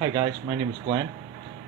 Hi guys, my name is Glenn.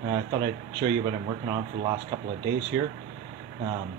I thought I'd show you what I'm working on for the last couple of days here. Um,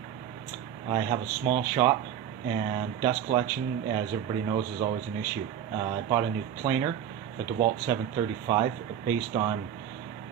I have a small shop and dust collection, as everybody knows, is always an issue. I bought a new planer, a Dewalt 735, based on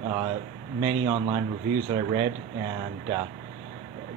uh, many online reviews that I read, and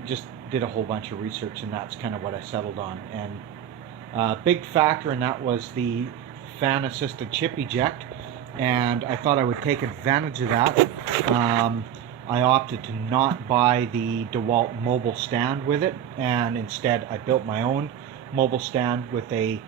just did a whole bunch of research, and that's kind of what I settled on. And a big factor in that was the fan assisted chip eject, and I thought I would take advantage of that. I opted to not buy the Dewalt mobile stand with it, and instead I built my own mobile stand with a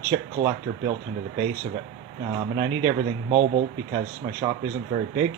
chip collector built into the base of it. And I need everything mobile because my shop isn't very big.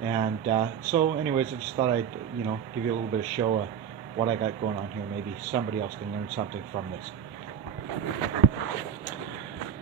And so anyways, I just thought I'd give you a little bit of show of what I got going on here. Maybe somebody else can learn something from this.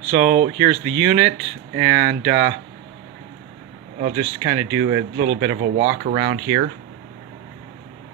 So here's the unit, and I'll just kind of do a little bit of a walk around here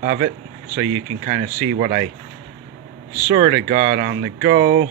of it so you can kind of see what I sort of got on the go.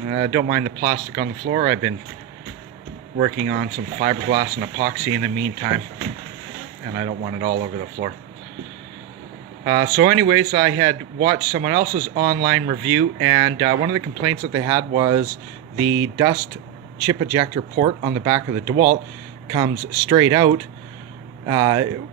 Don't mind the plastic on the floor. I've been working on some fiberglass and epoxy in the meantime, and I don't want it all over the floor. So anyways, I had watched someone else's online review, and one of the complaints that they had was the dust chip ejector port on the back of the Dewalt comes straight out, and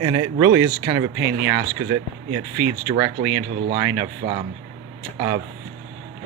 it really is kind of a pain in the ass because it feeds directly into the line of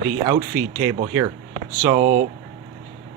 the outfeed table here. So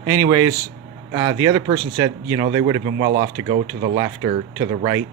anyways, the other person said, they would have been well off to go to the left or to the right,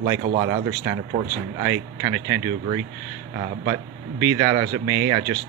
like a lot of other standard ports, and I kind of tend to agree. But be that as it may, I just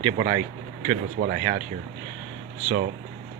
did what I could with what I had here. So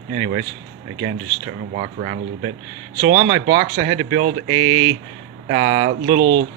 anyways, again, just to walk around a little bit. So on my box, I had to build a little,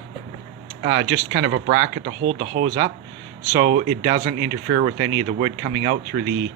just kind of a bracket to hold the hose up so it doesn't interfere with any of the wood coming out through the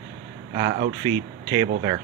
outfeed table there.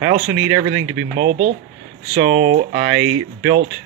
I also need everything to be mobile, so I built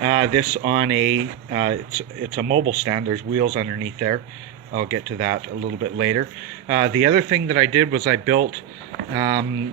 this on a it's a mobile stand. There's wheels underneath there. I'll get to that a little bit later. The other thing that I did was I built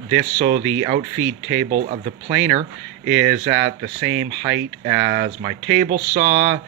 this so the outfeed table of the planer is at the same height as my table saw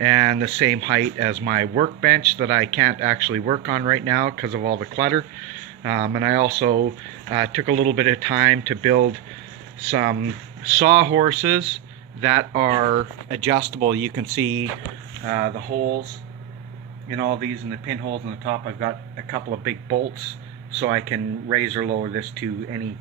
and the same height as my workbench that I can't actually work on right now because of all the clutter. And I also took a little bit of time to build some sawhorses that are adjustable. You can see the holes in all these, and the pinholes on the top. I've got a couple of big bolts so I can raise or lower this to any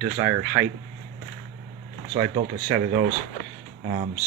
desired height. So I built a set of those. And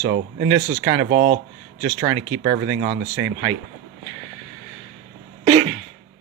this is kind of all just trying to keep everything on the same height.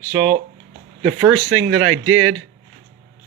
So the first thing that I did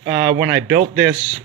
when I built this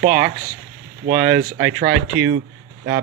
box was I tried to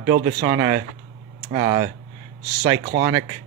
build this on a cyclonic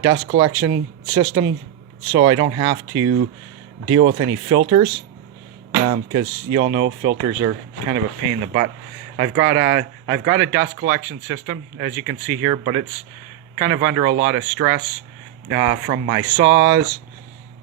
dust collection system, so I don't have to deal with any filters, because you all know filters are kind of a pain in the butt. I've got a dust collection system, as you can see here, but it's kind of under a lot of stress from my saws.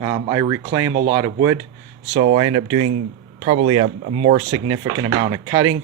I reclaim a lot of wood, so I end up doing probably a more significant amount of cutting.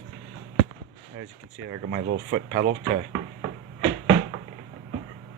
As you can see, I got my little foot pedal to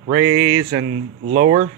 raise and lower.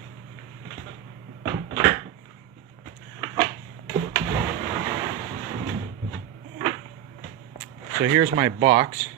So here's my box.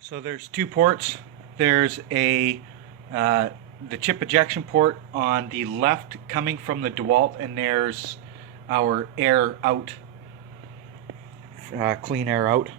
So there's two ports. There's the chip ejection port on the left coming from the Dewalt, and there's our air out, clean air out.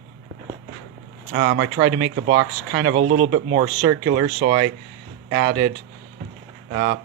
I tried to make the box kind of a little bit more circular, so I added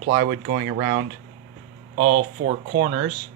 plywood going around all four corners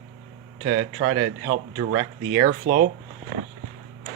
to try to help direct the airflow.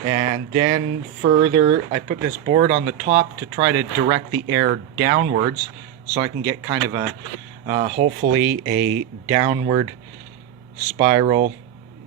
And then further, I put this board on the top to try to direct the air downwards, so I can get kind of a hopefully a downward spiral,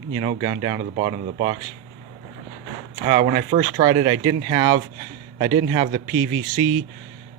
gone down to the bottom of the box. When I first tried it, I didn't have the PVC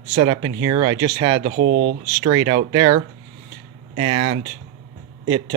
set up in here. I just had the hole straight out there, and it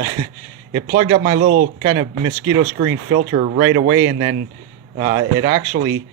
it plugged up my little kind of mosquito screen filter right away, and then it actually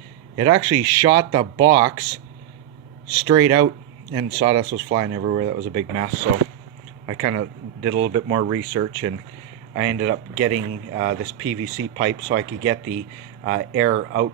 shot the box straight out, and sawdust was flying everywhere. That was a big mess. So I kind of did a little bit more research, and I ended up getting this PVC pipe so I could get the air out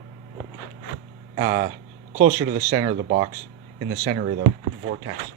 closer to the center of the box, in the center of the vortex.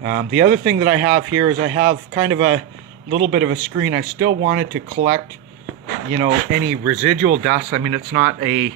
The other thing that I have here is I have kind of a little bit of a screen. I still wanted to collect, you know, any residual dust. I mean, it's not a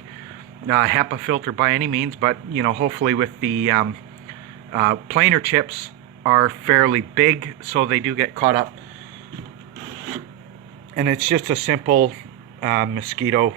HEPA filter by any means, but, you know, hopefully with the planer chips are fairly big, so they do get caught up. And it's just a simple mosquito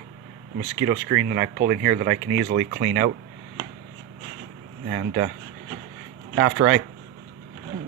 screen that I pulled in here that I can easily clean out. And after I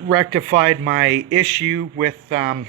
rectified my issue with the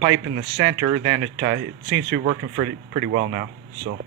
pipe in the center, then it seems to be working pretty well now. So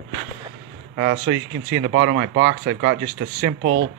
so you can see in the bottom of my box, I've got just a simple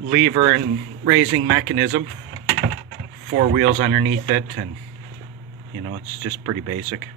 lever and raising mechanism, 4 wheels underneath it, and you know, it's just pretty basic,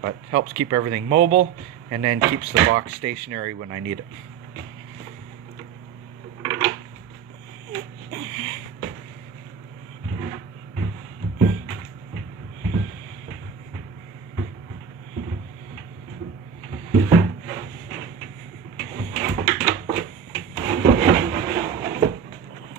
but helps keep everything mobile, and then keeps the box stationary when I need it.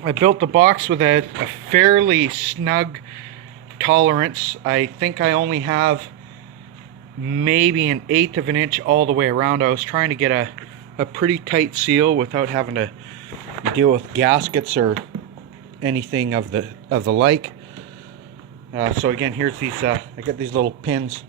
I built the box with a fairly snug tolerance. I think I only have maybe 1/8 of an inch all the way around. I was trying to get a pretty tight seal without having to deal with gaskets or anything of the like. So again, here's these. I got these little pins.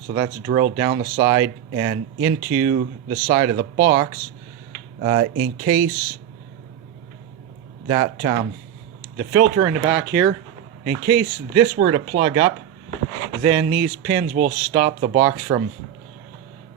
So that's drilled down the side and into the side of the box, in case that the filter in the back here, in case this were to plug up, then these pins will stop the box from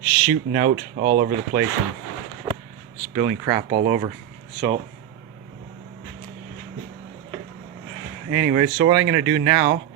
shooting out all over the place and spilling crap all over. So anyway, so what I'm going to do now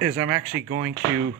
is I'm actually going to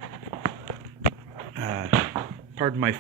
pardon my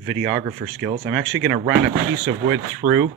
videographer skills, I'm actually going to run a piece of wood through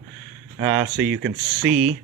so you can see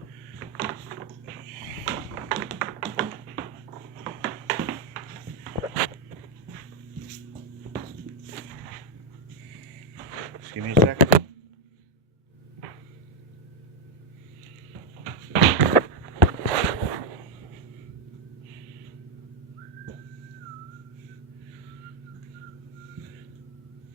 just give me a second.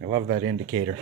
I love that indicator.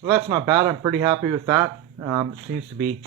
So that's not bad. I'm pretty happy with that. It seems to be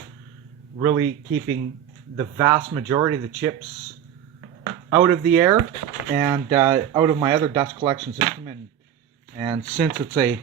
really keeping the vast majority of the chips out of the air and out of my other dust collection system. And since it's a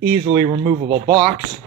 easily removable box,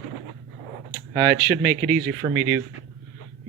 it should make it easy for me to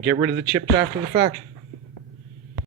get rid of the chips after the fact.